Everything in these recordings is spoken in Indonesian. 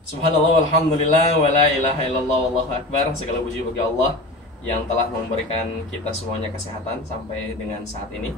Subhanallah, walhamdulillah, wa la ilaha illallah, wallahu akbar. Segala puji bagi Allah yang telah memberikan kita semuanya kesehatan sampai dengan saat ini.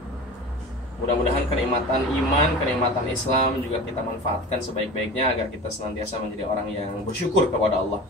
Mudah-mudahan kenikmatan iman, kenikmatan Islam juga kita manfaatkan sebaik-baiknya agar kita senantiasa menjadi orang yang bersyukur kepada Allah.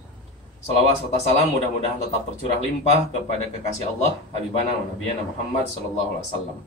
Salawat serta salam mudah-mudahan tetap tercurah limpah kepada kekasih Allah, Habibana wa Nabiyana Muhammad sallallahu alaihi wasallam.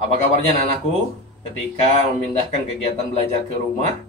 Apa kabarnya anak-anakku ketika memindahkan kegiatan belajar ke rumah,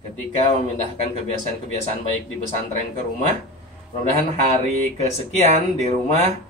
ketika memindahkan kebiasaan-kebiasaan baik di pesantren ke rumah? Mudah-mudahan hari kesekian di rumah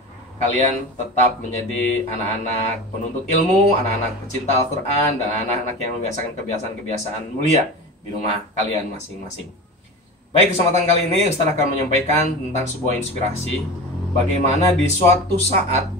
kalian tetap menjadi anak-anak penuntut ilmu, anak-anak pecinta Al-Quran, dan anak-anak yang membiasakan kebiasaan-kebiasaan mulia di rumah kalian masing-masing. Baik, kesempatan kali ini Ustaz akan menyampaikan tentang sebuah inspirasi bagaimana di suatu saat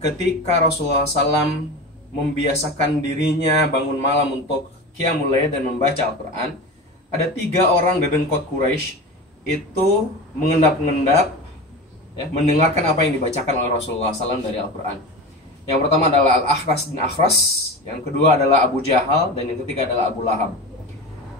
ketika Rasulullah SAW membiasakan dirinya bangun malam untuk Qiyamul Lail dan membaca Al-Quran, ada 3 orang dedengkot Quraisy itu mengendap-endap mendengarkan apa yang dibacakan oleh Rasulullah SAW dari Al-Quran. Yang pertama adalah Al-Akhras bin Akhras, yang kedua adalah Abu Jahal, dan yang ketiga adalah Abu Lahab.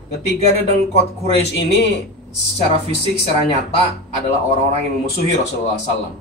Ketiga dedengkot Quraisy ini secara fisik, secara nyata adalah orang-orang yang memusuhi Rasulullah SAW.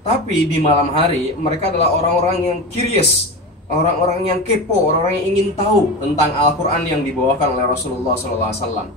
Tapi di malam hari mereka adalah orang-orang yang curious, orang-orang yang kepo, orang-orang yang ingin tahu tentang Al-Quran yang dibawakan oleh Rasulullah SAW.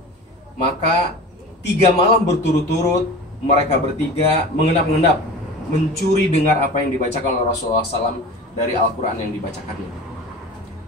Maka 3 malam berturut-turut mereka bertiga mengendap-endap mencuri dengar apa yang dibacakan oleh Rasulullah SAW dari Al-Quran yang dibacakannya.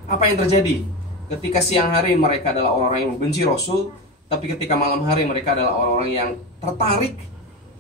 Apa yang terjadi? Ketika siang hari mereka adalah orang-orang yang membenci Rasul, tapi ketika malam hari mereka adalah orang-orang yang tertarik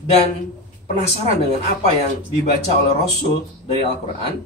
dan penasaran dengan apa yang dibaca oleh Rasul dari Al-Quran.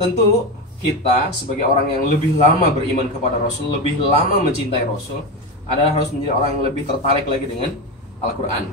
Tentu kita sebagai orang yang lebih lama beriman kepada Rasul, lebih lama mencintai Rasul, adalah harus menjadi orang yang lebih tertarik lagi dengan Al-Quran.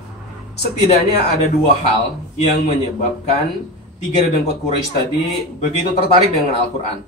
Setidaknya ada 2 hal yang menyebabkan 3 dedengkot Quraisy tadi begitu tertarik dengan Al-Quran.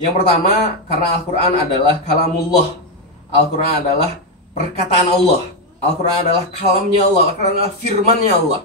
Yang pertama, karena Al-Quran adalah kalamullah. Al-Quran adalah perkataan Allah. Al-Quran adalah kalamnya Allah. Al-Quran adalah firmannya Allah.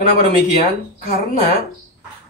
Kenapa demikian? Karena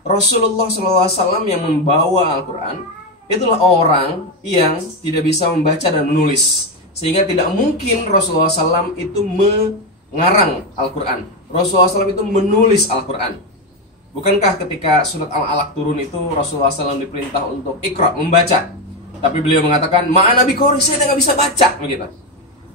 Rasulullah SAW yang membawa Al-Quran itulah orang yang tidak bisa membaca dan menulis, sehingga tidak mungkin Rasulullah SAW itu mengarang Al-Quran. Rasulullah SAW itu menulis Al-Quran. Bukankah ketika surat Al-Alaq turun itu Rasulullah SAW diperintah untuk Iqra, membaca, tapi beliau mengatakan ma'ana biqori, saya tidak bisa baca begitu.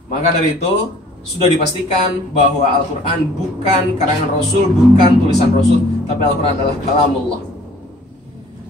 Maka dari itu sudah dipastikan bahwa Al-Quran bukan karangan Rasul, bukan tulisan Rasul, tapi Al-Quran adalah kalamullah.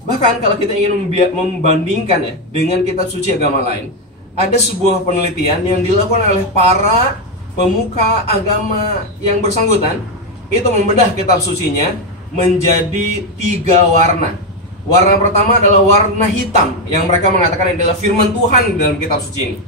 Bahkan kalau kita ingin membandingkan dengan kitab suci agama lain, ada sebuah penelitian yang dilakukan oleh para pemuka agama yang bersangkutan, itu membedah kitab sucinya menjadi 3 warna. Warna pertama adalah warna hitam, yang mereka mengatakan adalah firman Tuhan dalam kitab suci ini.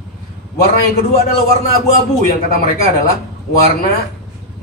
Warna yang kedua adalah warna abu-abu, yang kata mereka adalah warna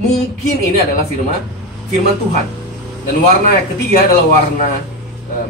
mungkin ini adalah firman Tuhan. Dan warna yang ketiga adalah warna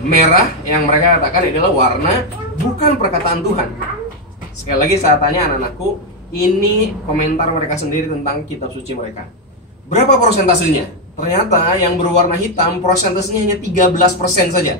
merah, yang mereka katakan adalah warna bukan perkataan Tuhan. Sekali lagi saya tanya anak-anakku, ini komentar mereka sendiri tentang kitab suci mereka. Berapa persentasenya? Ternyata yang berwarna hitam persentasenya hanya 13% saja.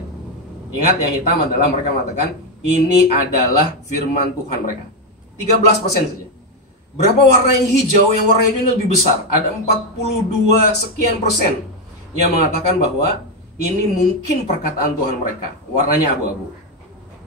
Ingat, yang hitam adalah mereka mengatakan ini adalah firman Tuhan mereka. 13% saja. Berapa warna yang hijau? Yang warna hijau ini lebih besar. Ada 42 sekian persen yang mengatakan bahwa ini mungkin perkataan Tuhan mereka. Warnanya abu-abu.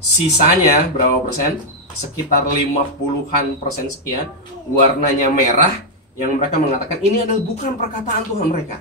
Sisanya berapa persen? Sekitar 50-an persen sekian. Warnanya merah, yang mereka mengatakan ini adalah bukan perkataan Tuhan mereka.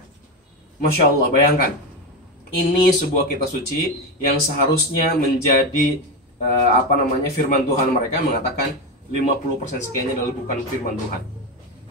Masya Allah, bayangkan. Ini sebuah kitab suci yang seharusnya menjadi firman Tuhan mereka, mengatakan 50% sekiannya adalah bukan firman Tuhan.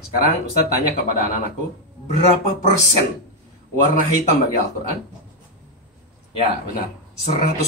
Sekarang Ustaz tanya kepada anak-anakku, berapa persen warna hitam bagi Al-Quran? Ya benar, 100%.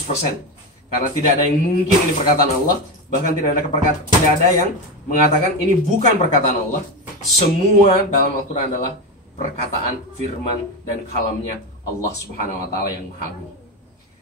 Karena tidak ada yang mungkin ini perkataan Allah. Bahkan tidak ada yang mengatakan ini bukan perkataan Allah. Semua dalam Al-Quran adalah perkataan, firman, dan kalamnya Allah Subhanahu wa Ta'ala yang Maha Agung.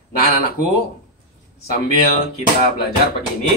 Nah anak-anakku, sambil kita belajar pagi ini,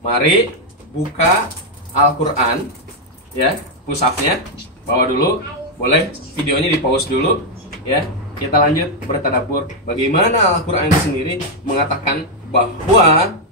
mari buka Al-Quran, mushafnya, bawa dulu, boleh videonya di pause dulu, kita lanjut bertadabbur bagaimana Al-Quran itu sendiri mengatakan bahwa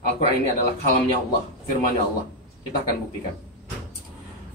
Al-Quran ini adalah kalamnya Allah, firmannya Allah. Kita akan buktikan.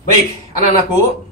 Baik, anak-anakku,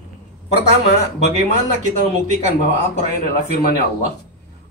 pertama, bagaimana kita membuktikan bahwa Al-Quran ini adalah firman-Nya Allah,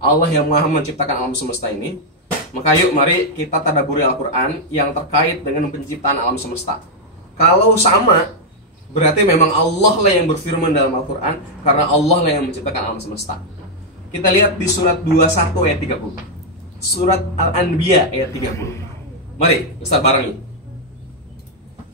Allah yang maha menciptakan alam semesta ini? Maka yuk mari kita tadaburi Al-Quran yang terkait dengan penciptaan alam semesta. Kalau sama, berarti memang Allah lah yang berfirman dalam Al-Quran, karena Allah lah yang menciptakan alam semesta. Kita lihat di surat 21 ayat 30. Surat Al-Anbiya ayat 30. Mari, Ustaz barengi.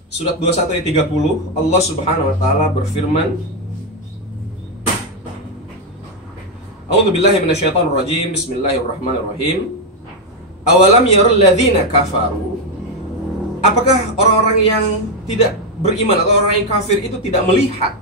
Surat 21 ayat 30, Allah Subhanahu wa taala berfirman, A'udzubillahi minasyaitonir rajim. Bismillahirrahmanirrahim. Awalam yarul ladzina kafaru? Apakah orang-orang yang tidak beriman atau orang yang kafir itu tidak melihat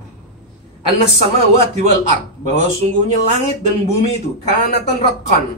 annas samawati wal ard, bahwa sungguhnya langit dan bumi itu kanatan ratqan,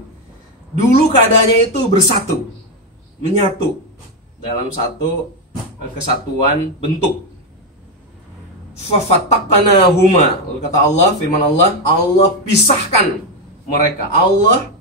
dulu keadaannya itu bersatu, menyatu dalam satu kesatuan bentuk. Fafataqnahuma, lalu kata Allah, firman Allah, Allah pisahkan mereka, Allah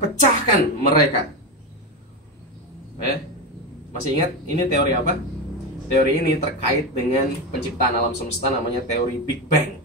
pecahkan mereka. Masih ingat ini teori apa? Teori ini terkait dengan penciptaan alam semesta, namanya teori Big Bang.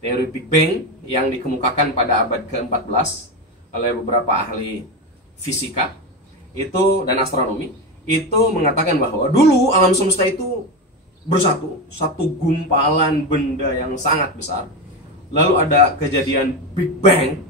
Teori Big Bang yang dikemukakan pada abad ke-14 oleh beberapa ahli fisika itu dan astronomi, itu mengatakan bahwa dulu alam semesta itu bersatu, satu gumpalan benda yang sangat besar. Lalu ada kejadian Big Bang,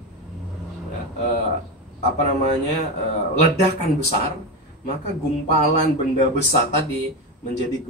ledakan besar, maka gumpalan benda besar tadi menjadi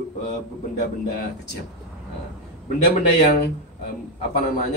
benda-benda kecil. Benda-benda yang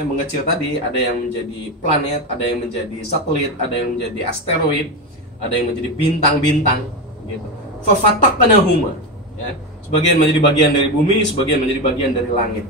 mengecil tadi, ada yang menjadi planet, ada yang menjadi satelit, ada yang menjadi asteroid, ada yang menjadi bintang-bintang gitu. Fafataqnahuma, ya. Sebagian menjadi bagian dari bumi, sebagian menjadi bagian dari langit.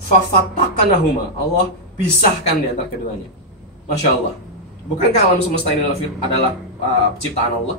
Fafataqnahuma, Allah pisahkan di antara keduanya. Masya Allah. Bukankah alam semesta ini adalah ciptaan Allah?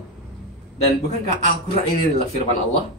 Dan bukankah Al-Quran ini adalah firman Allah?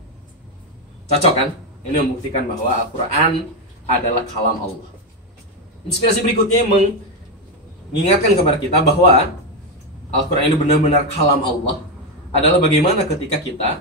Cocok kan? Ini membuktikan bahwa Al-Quran adalah kalam Allah. Inspirasi berikutnya mengingatkan kepada kita bahwa Al-Quran ini benar-benar kalam Allah adalah bagaimana ketika kita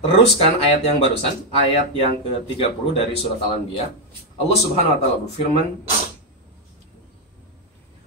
teruskan ayat yang barusan, ayat yang ke-30 dari surat Al-Anbiya. Allah Subhanahu wa taala berfirman,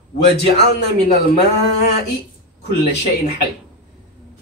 "Wa ja'alna minal ma'i kulli syai'in hayy."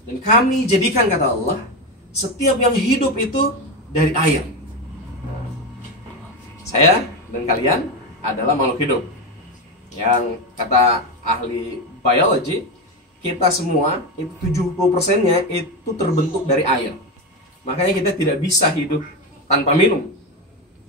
Dan kami jadikan, kata Allah, setiap yang hidup itu dari air. Saya dan kalian adalah makhluk hidup. Yang kata ahli biologi, kita semua itu 70%-nya itu terbentuk dari air. Makanya kita tidak bisa hidup tanpa minum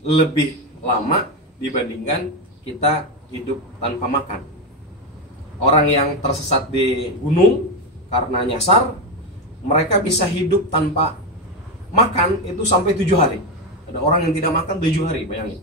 lebih lama dibandingkan kita hidup tanpa makan. Orang yang tersesat di gunung karena nyasar, mereka bisa hidup tanpa makan itu sampai 7 hari. Ada orang yang tidak makan 7 hari, bayangin.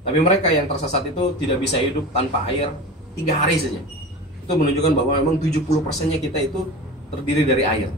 Tapi mereka yang tersesat itu tidak bisa hidup tanpa air 3 hari saja. Itu menunjukkan bahwa memang 70%-nya kita itu terdiri dari air.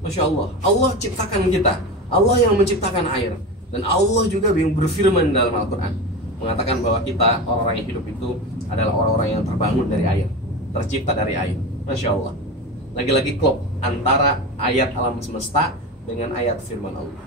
Masya Allah, Allah ciptakan kita, Allah yang menciptakan air. Dan Allah juga yang berfirman dalam Al-Quran, mengatakan bahwa kita, orang-orang yang hidup itu adalah orang-orang yang terbangun dari air, tercipta dari air. Masya Allah. Lagi-lagi klop antara ayat alam semesta dengan ayat firman Allah.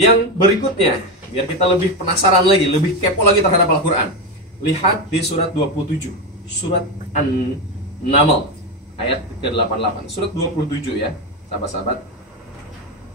Yang berikutnya, biar kita lebih penasaran lagi, lebih kepo lagi terhadap Al-Quran, lihat di surat 27, surat An-Naml, ayat ke-88. Surat 27 ya, sahabat-sahabat,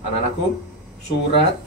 anak-anakku. Surat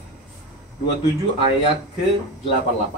27 ayat ke-88.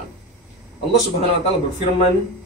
Allah Subhanahu wa taala berfirman,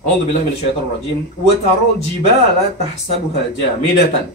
A'udzubillahi minasyaitonir rajim, wa taral jibala tahsabuha jamidatan.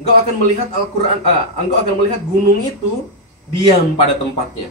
Engkau akan melihat Al-Qur'an, engkau akan melihat gunung itu diam pada tempatnya.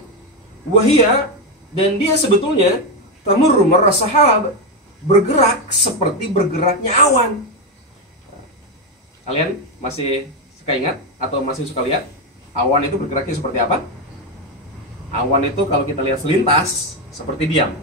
Wahia, dan dia sebetulnya tamurru marra sahab, bergerak seperti bergeraknya awan. Kalian masih suka ingat atau masih suka lihat awan itu bergeraknya seperti apa? Awan itu kalau kita lihat selintas seperti diam.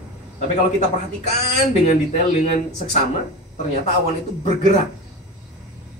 Tapi kalau kita perhatikan dengan detail, dengan seksama, ternyata awan itu bergerak.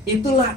Itulah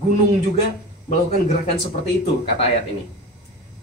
gunung juga melakukan gerakan seperti itu, kata ayat ini.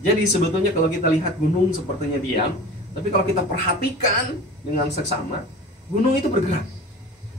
Jadi sebetulnya kalau kita lihat gunung sepertinya diam, tapi kalau kita perhatikan dengan seksama, gunung itu bergerak.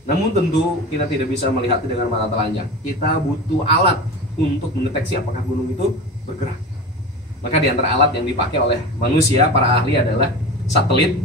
Namun tentu kita tidak bisa melihatnya dengan mata telanjang. Kita butuh alat untuk mendeteksi apakah gunung itu bergerak. Maka di antara alat yang dipakai oleh manusia, para ahli adalah satelit,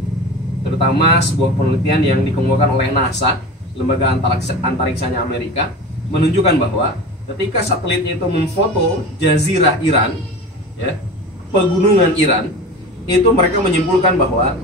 terutama sebuah penelitian yang dikemukakan oleh NASA, lembaga antariksanya Amerika, menunjukkan bahwa ketika satelitnya itu memfoto jazirah Iran, ya, pegunungan Iran, itu mereka menyimpulkan bahwa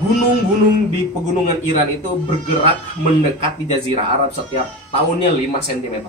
gunung-gunung di pegunungan Iran itu bergerak mendekati jazirah Arab setiap tahunnya 5 cm.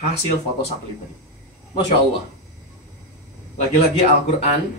Hasil foto satelit tadi. Masya Allah. Lagi-lagi Al-Quran,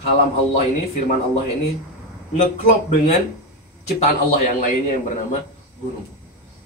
kalam Allah ini, firman Allah ini ngeklop dengan ciptaan Allah yang lainnya yang bernama gunung.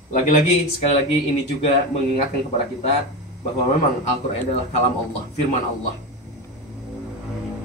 Lagi-lagi, sekali lagi ini juga mengingatkan kepada kita bahwa memang Al-Quran adalah kalam Allah, firman Allah.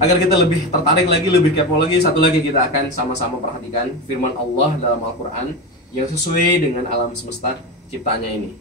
Agar kita lebih tertarik lagi, lebih kepo lagi, satu lagi kita akan sama-sama perhatikan firman Allah dalam Al-Quran yang sesuai dengan alam semesta ciptaannya ini.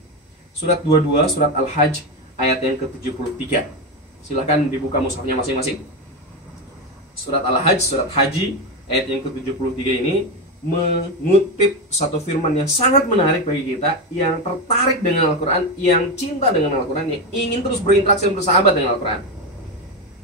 Surat 22, surat Al-Hajj, ayat yang ke-73. Silahkan dibuka mushafnya masing-masing. Surat Al-Hajj, surat Haji, ayat yang ke-73 ini mengutip satu firman yang sangat menarik bagi kita yang tertarik dengan Al-Quran, yang cinta dengan Al-Quran, yang ingin terus berinteraksi dan bersahabat dengan Al-Quran.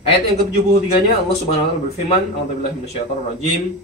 Ayat yang ke-73-nya Allah Subhanahu wa taala berfirman, a'udzubillahi minasyaitonirrajim.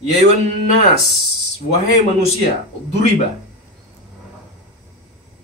Ya ayyuhan nas, wahai manusia,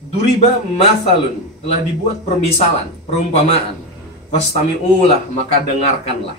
Duriba mathalun, telah dibuat permisalan, perumpamaan. Fastami'ulah, maka dengarkanlah.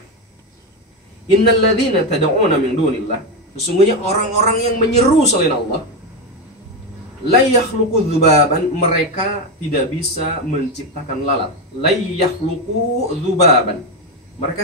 Innal ladzina tad'una min dunillah, sesungguhnya orang-orang yang menyeru selain Allah, la yakhluqu dzubaban, mereka tidak bisa menciptakan lalat. La yakhluqu dzubaban, mereka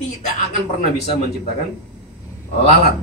tidak akan pernah bisa menciptakan lalat.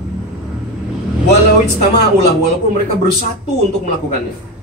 Walau ijtama'ulah, walaupun mereka bersatu untuk melakukannya.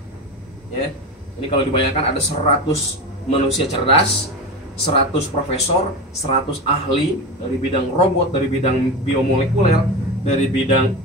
Ya, ini kalau dibayangkan ada 100 manusia cerdas, 100 profesor, 100 ahli dari bidang robot, dari bidang biomolekuler, dari bidang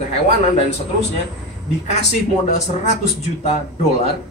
kehewanan dan seterusnya, dikasih modal 100 juta dolar,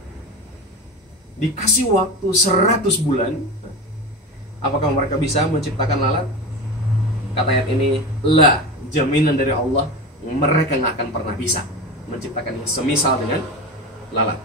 dikasih waktu 100 bulan, apakah mereka bisa menciptakan lalat? Kata ayat ini, la, jaminan dari Allah, mereka nggak akan pernah bisa menciptakan semisal dengan lalat.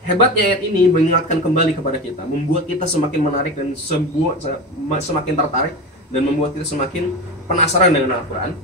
Hebatnya ayat ini mengingatkan kembali kepada kita, membuat kita semakin menarik dan semakin tertarik, dan membuat kita semakin penasaran dengan Al-Quran.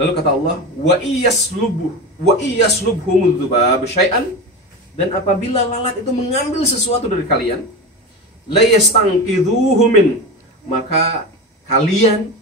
Lalu kata Allah, wa iyaslubhumudz dzubab syai'an, dan apabila lalat itu mengambil sesuatu dari kalian, la yastanqidhuhu min, maka kalian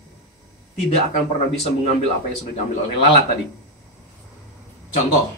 tidak akan pernah bisa mengambil apa yang sudah diambil oleh lalat tadi. Contoh,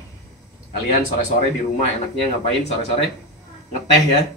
kalian sore-sore di rumah enaknya ngapain sore-sore? Ngeteh ya,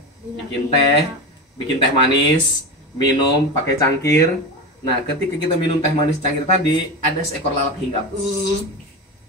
bikin teh manis, minum pakai cangkir. Nah, ketika kita minum teh manis cangkir tadi, ada seekor lalat hinggap.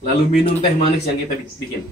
Lalu minum teh manis yang kita bikin.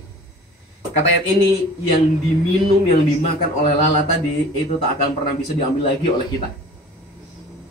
Kata ayat ini, yang diminum, yang dimakan oleh lalat tadi, itu tak akan pernah bisa diambil lagi oleh kita.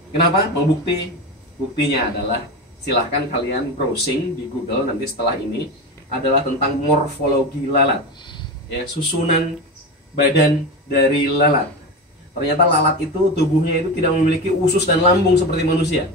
Kenapa? Mau bukti? Buktinya adalah, silahkan kalian browsing di Google nanti setelah ini, adalah tentang morfologi lalat, ya, susunan badan dari lalat. Ternyata lalat itu, tubuhnya itu tidak memiliki usus dan lambung seperti manusia.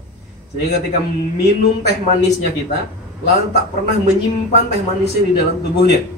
Sehingga ketika minum teh manisnya kita, lalat tak pernah menyimpan teh manisnya di dalam tubuhnya.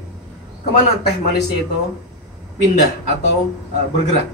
Kemana teh manisnya itu pindah atau bergerak?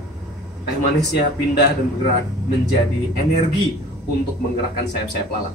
Teh manisnya pindah dan bergerak menjadi energi untuk menggerakkan sayap-sayap lalat.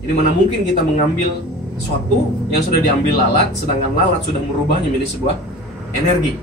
Ini mana mungkin kita mengambil sesuatu yang sudah diambil lalat, sedangkan lalat sudah merubahnya menjadi sebuah energi.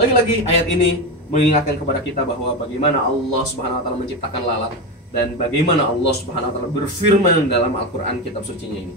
Lagi-lagi ayat ini mengingatkan kepada kita bahwa bagaimana Allah Subhanahu wa taala menciptakan lalat, dan bagaimana Allah Subhanahu wa taala berfirman dalam Al-Qur'an, kitab sucinya ini.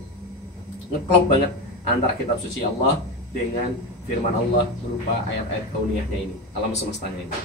Ngeklop banget antara kitab suci Allah dengan firman Allah berupa ayat-ayat kauniyahnya ini, alam semestanya ini.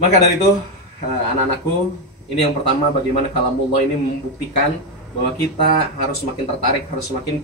Maka dari itu, anak-anakku, ini yang pertama, bagaimana kalamullah ini membuktikan bahwa kita harus semakin tertarik, harus semakin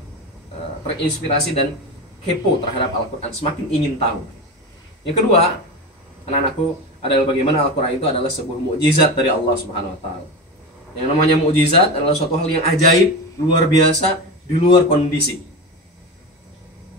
terinspirasi dan kepo terhadap Al-Quran, semakin ingin tahu. Yang kedua, anak-anakku, adalah bagaimana Al-Quran itu adalah sebuah mukjizat dari Allah Subhanahu wa taala. Yang namanya mukjizat adalah suatu hal yang ajaib, luar biasa, di luar kondisi.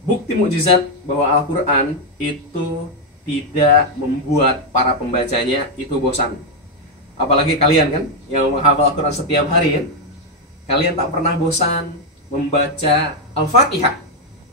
Bukti mukjizat bahwa Al-Quran itu tidak membuat para pembacanya itu bosan. Apalagi kalian kan, yang menghafal Al-Quran setiap hari kan, kalian tak pernah bosan membaca Al-Fatihah.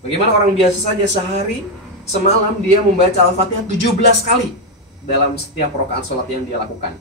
Bagaimana orang biasa saja sehari semalam dia membaca Al-Fatihah 17 kali dalam setiap rakaat sholat yang dia lakukan.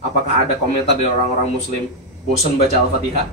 Apakah ada komentar dari orang-orang muslim bosan baca Al-Fatihah?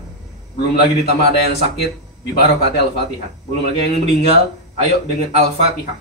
Belum lagi ditambah ada yang sakit, bibarokati Al-Fatihah. Belum lagi yang meninggal, ayo dengan Al-Fatihah.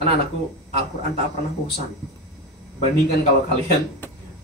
Karena anakku, Al-Quran tak pernah bosan. Bandingkan kalau kalian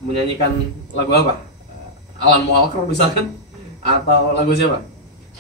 menyanyikan lagu apa? Alan Walker misalkan, atau lagu siapa?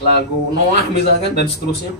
Lagu Noah misalkan, dan seterusnya.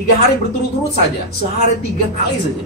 3 hari berturut-turut saja, sehari 3 kali saja,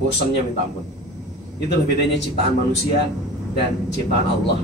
bosannya minta ampun. Itulah bedanya ciptaan manusia dan ciptaan Allah.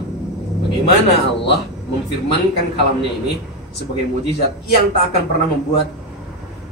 Bagaimana Allah memfirmankan kalamnya ini sebagai mukjizat yang tak akan pernah membuat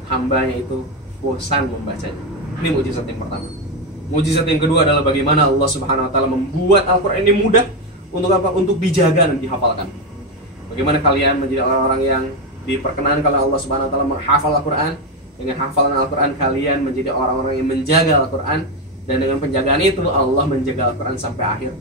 hambanya itu bosan membacanya. Ini mukjizat yang pertama. Mukjizat yang kedua adalah bagaimana Allah Subhanahu wa taala membuat Al-Qur'an ini mudah untuk apa? Untuk dijaga dan dihafalkan. Bagaimana kalian menjadi orang-orang yang diperkenankan oleh Allah Subhanahu wa taala menghafal Al-Qur'an. Dengan hafalan Al-Qur'an kalian menjadi orang-orang yang menjaga Al-Qur'an, dan dengan penjagaan itu Allah menjaga Al-Qur'an sampai akhir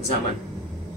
zaman.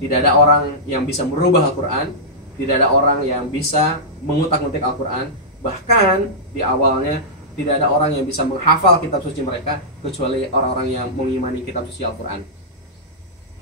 Tidak ada orang yang bisa merubah Al-Quran, tidak ada orang yang bisa mengutak-ngutik Al-Quran. Bahkan di awalnya tidak ada orang yang bisa menghafal kitab suci mereka kecuali orang-orang yang mengimani kitab suci Al-Quran.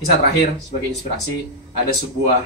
Kisah terakhir sebagai inspirasi, ada sebuah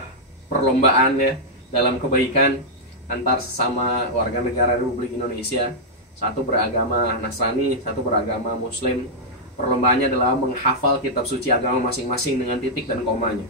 perlombaan ya dalam kebaikan antar sesama warga negara Republik Indonesia. Satu beragama Nasrani, satu beragama Muslim. Perlombaannya adalah menghafal kitab suci agama masing-masing dengan titik dan komanya.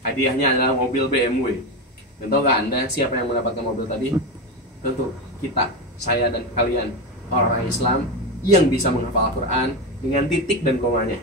Hadiahnya adalah mobil BMW. Dan tahu gak Anda siapa yang mendapatkan mobil tadi? Tentu kita, saya dan kalian, orang Islam yang bisa menghafal Al-Quran dengan titik dan komanya.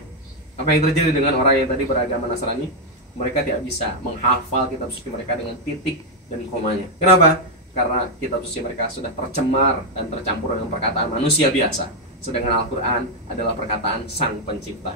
Apa yang terjadi dengan orang yang tadi beragama Nasrani? Mereka tidak bisa menghafal kitab suci mereka dengan titik dan komanya. Kenapa? Karena kitab suci mereka sudah tercemar dan tercampur dengan perkataan manusia biasa. Sedangkan Al-Quran adalah perkataan Sang Pencipta.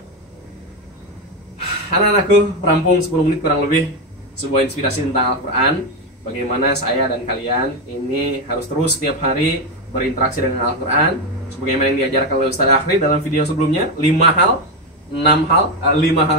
Anak-anakku, rampung 10 menit kurang lebih sebuah inspirasi tentang Al-Quran. Bagaimana saya dan kalian ini harus terus setiap hari berinteraksi dengan Al-Quran, sebagaimana yang diajarkan oleh Ustaz Akhri dalam video sebelumnya. 5 hal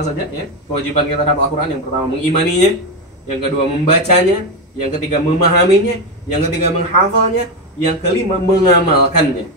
saja ya kewajiban kita terhadap Al-Quran. Yang pertama mengimaninya, yang kedua membacanya, yang ketiga memahaminya, yang ketiga menghafalnya, yang kelima mengamalkannya.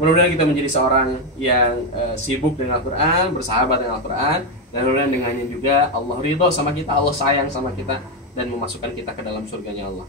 Mudah-mudahan kita menjadi seorang yang sibuk dengan Al-Quran, bersahabat dengan Al-Quran, dan mudah-mudahan dengannya juga Allah ridho sama kita, Allah sayang sama kita, dan memasukkan kita ke dalam surganya Allah.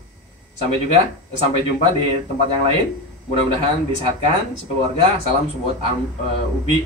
Sampai jumpa di tempat yang lain. Mudah-mudahan disehatkan sekeluarga. Salam buat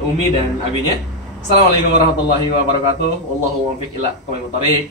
Umi dan abinya. Assalamualaikum warahmatullahi wabarakatuh. Wallahu muwaffiq ila aqwamit thoriq.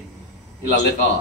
Ila liqa.